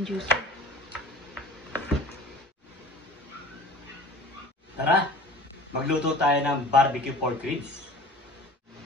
Juicy. Tara, magluto tayo ng barbecue pork ribs.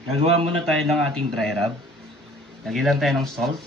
Nagawa muna tayo ng ating dry rub. Lagyan lang tayo ng salt,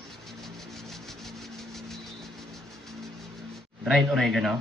dried oregano,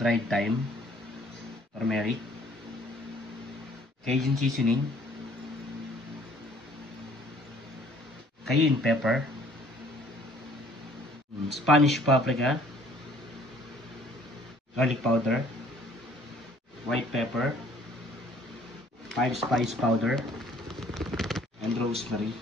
dried thyme, turmeric, Cajun seasoning, cayenne pepper, Spanish paprika, garlic powder, white pepper, 5 spice powder, and rosemary,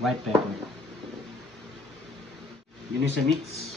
white pepper. Yun yung sa mix.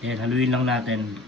Ayan, haluin lang natin.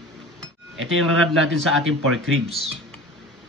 Ito yung rub natin sa ating pork ribs.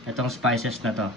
Itong spices na to.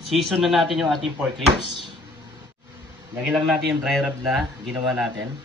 Season na natin yung ating pork ribs. Lagyan lang natin yung dry rub na ginawa natin.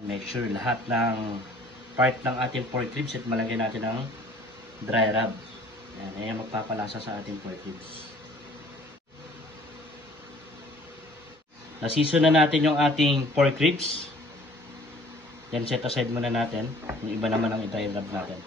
Make sure lahat ng part ng ating pork ribs at malagyan natin ng dry rub. Ayan magpapalasa sa ating pork ribs. Na-season na natin yung ating pork ribs. Then set aside muna natin. Yung iba naman ang i-dry rub natin.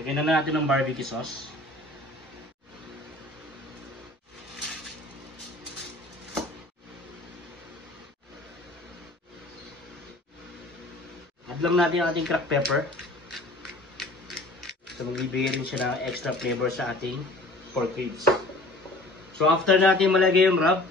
Lagyan na natin ng barbecue sauce. Add lang natin yung ating cracked pepper. So magbibigay rin siya ng extra flavor sa ating pork ribs. So after natin malagay yung rub,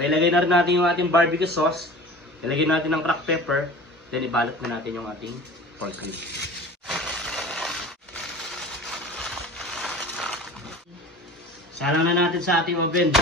mailagay na rin natin yung ating barbecue sauce. Ilagay natin ng cracked pepper. Then ibalot na natin yung ating pork ribs. Salang na natin sa ating oven.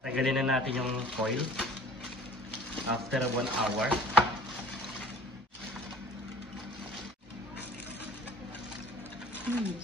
Tagalin na natin yung foil. After 1 hour.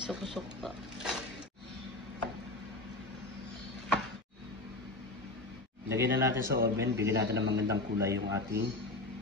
Suko-suko pa. Lagay na natin sa oven, bigyan natin ng magandang kulay yung ating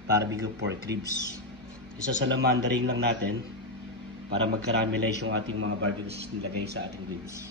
barbecue pork ribs. Isa sa lamandaring lang natin para mag-caramelize yung ating mga barbecue sauce nilagay sa ating ribs.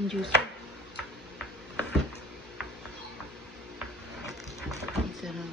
Juicy. Ang sarap.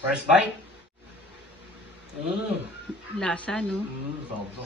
First bite? Lasa, no? Sobra.